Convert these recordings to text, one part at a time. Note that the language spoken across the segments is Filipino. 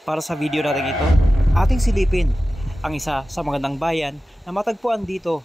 Para sa video natin ito, ating silipin ang isa sa magandang bayan na matagpuan dito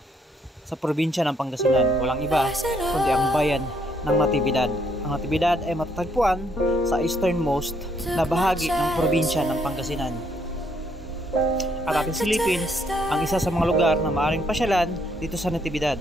sa probinsya ng Pangasinan. Walang iba kundi ang bayan ng Natividad. Ang Natividad ay matatagpuan sa easternmost na bahagi ng probinsya ng Pangasinan. At ating silipin ang isa sa mga lugar na maaaring pasyalan dito sa Natividad.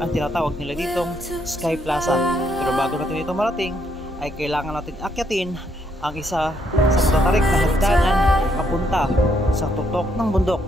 Ang tinatawag nila ditong Sky Plaza. Pero bago natin ito marating ay kailangan natin akyatin ang isa sa matatarik na hagdanan papunta sa tuktok ng bundok.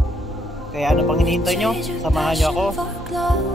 Kaya ano pang hinihintay nyo? Samahan nyo ako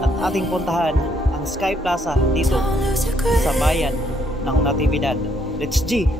at ating puntahan ang Sky Plaza dito sa bayan ng Natividad. Let's G!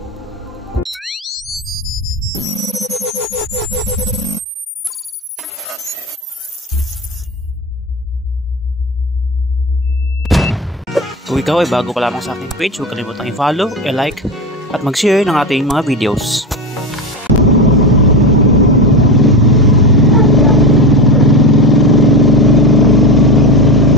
Kung ikaw ay bago pa lamang sa aking page, huwag kalimutang i-follow, i-like, at mag-share ng ating mga videos.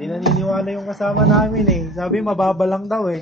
Hindi naniniwala yung kasama namin eh. Sabi mababa lang daw eh.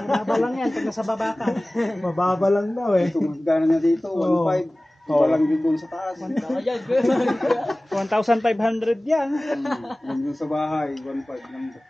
Mababa lang yan pag nasa baba ka. Mababa lang daw eh. Itong gana na dito, 1.5. Walang din doon sa taas. 1,500 yan. Yung doon sa bahay, 1.5 lang dito.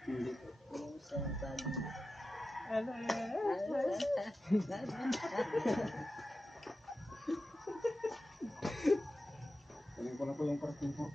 Kunin ko na po yung parking po.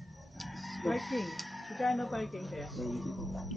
Parking. Kano parking kaya? 20 po. 20.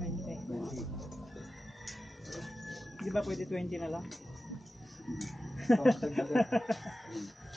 Di ba pwede 20 na lang?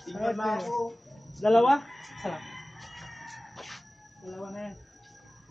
Tingnan na ako. Dalawa? Sarap. Dalawa na yan.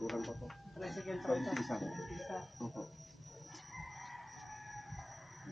Kurang pa po. Tricycle pa ito. 20 isa. Opo.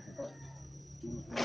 Ito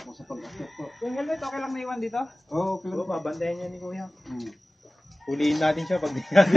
po sa pag-akyat po. Yung helmet, okay lang na iwan dito? Oo, okay lang po. Babantayan niya ni Kuya. Huliin natin siya pag di natin.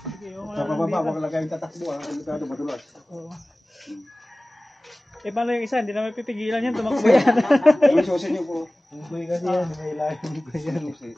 Sige, yung Sa pababa, wag lang kayong tatakbo. Delikado, madulas. Oo. Eh, paano yung isa? Hindi naman pipigilan yan. Tumakbo yan. Yung susi niyo po. Yung Kuya kasi yan. May lalim ko yan. Susi.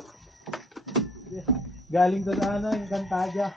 Galing to na yung Cantadia.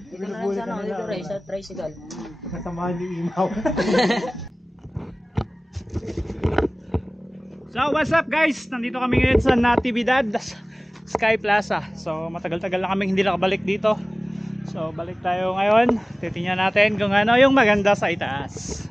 Dito na lang sana, dito rin, sa tricycle. Kasamahan ni Imaw. So, what's up guys? Nandito kami ngayon sa Natividad Sky Plaza. So, matagal-tagal na kami hindi nakabalik dito. So, balik tayo ngayon. Titingnan natin kung ano yung maganda sa itaas.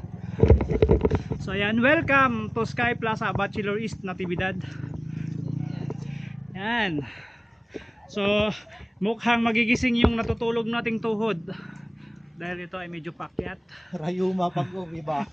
So, ayan. Welcome to Sky Plaza, Bachelor East, Natividad. Yan. So, mukhang magigising yung natutulog nating tuhod. Dahil ito ay medyo pakyat. Rayuma pag-uwi ba?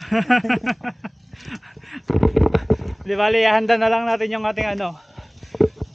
Di bali, handa na lang natin yung ating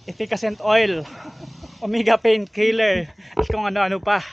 efficacent oil, omega painkiller, at kung ano-ano pa.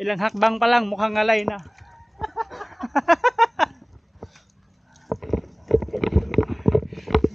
Ilang hakbang pa lang, mukhang alay na.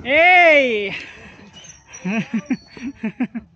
Hey!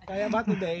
Kaya ba today?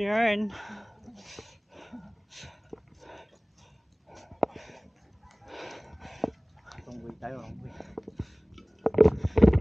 Yan.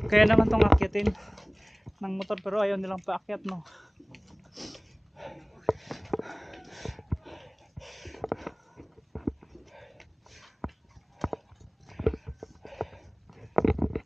Kaya naman itong akyatin ng motor pero ayaw nilang paakyat, no?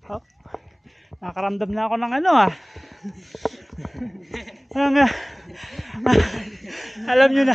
Oh, nakaramdam na ako ng alam nyo na.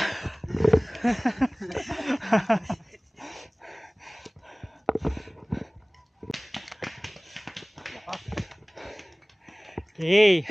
Hey,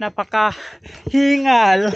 napaka hingal.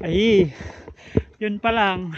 Ay, yun pa lang.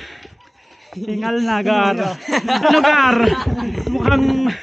Hingal na, Gar. Ano, Gar? Mukhang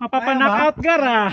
mapapanakaut, Gar, ah.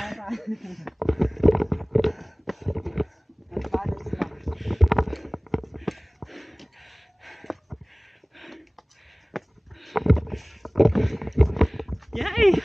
Yay!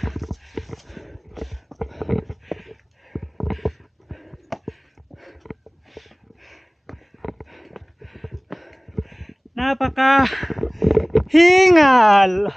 Napaka hingal.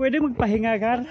Pwede magpahinga, Gar.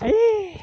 Ay.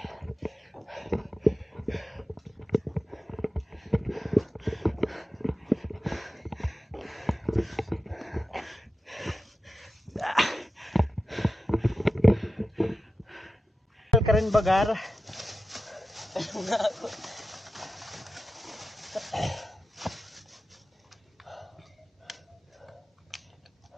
Ka rin ba, Gar?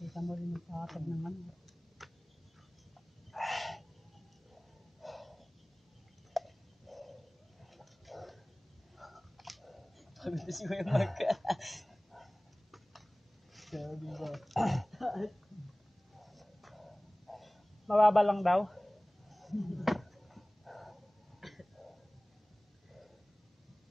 Kita mo rin yung kakatag ng ano. Pagod si Kuya Mark. Mababa lang daw.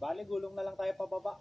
Bali, gulong na lang tayo pababa.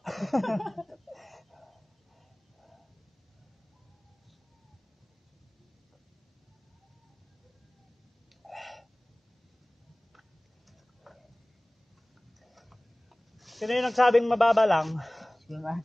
Sino yung nagsabing mababa lang? Diba?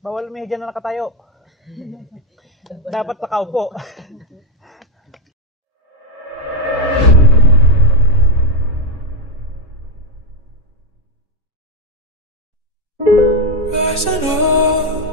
Bawal may dyan na nakatayo. Dapat nakaupo. Rising up,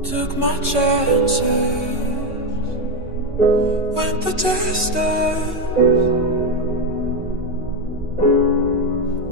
took my chances, went the distance,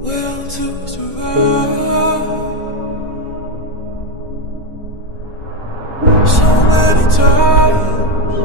will to survive. So many times,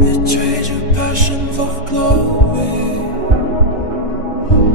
you trade your passion for glory.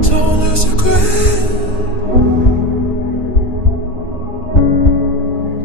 Don't lose your grip.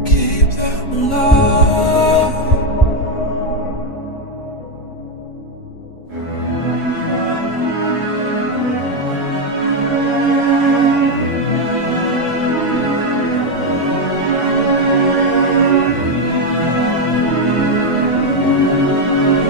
Keep them alive.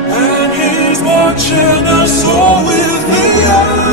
And he's watching us all with the eye.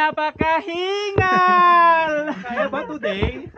napakahingal! Kaya ba today?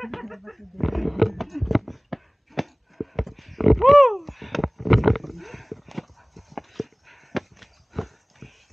Woo!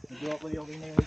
Medyo ako yung na yung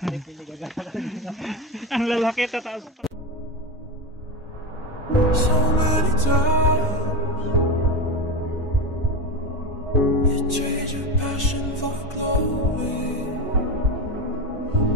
Ang lalaki tataas pa. So many times you trade your passion for glory.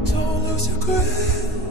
Don't lose your grip.